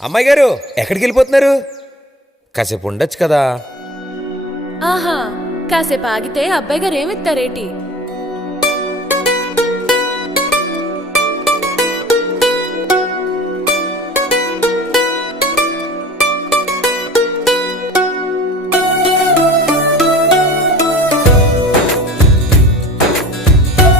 అమ్మాయి గారు ఎక్కడికి వెళ్ళిపోతున్నారు? కాసేపు ఉండొచ్చు కదా. ఆహా, కాసేపు ఆగితే అబ్బాయి గారు ఏమిస్తారేటి?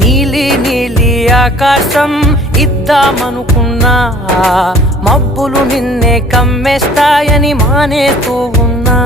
నీలి నీలి ఆకాశం ఇద్దామనుకున్నా, మబ్బులు నిన్నే కమ్మేస్తాయని మానేస్తూ ఉన్నా.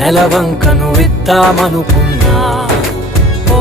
నెలవంకను ఇద్దామనుకున్నా, ఓ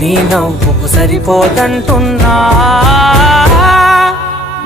నీ నవ్వుకు సరిపోదంటున్నా.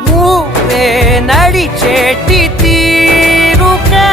నువ్వే నడిచేటి తీరుకే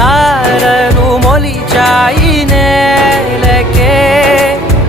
తారలు మొలిచాయినే.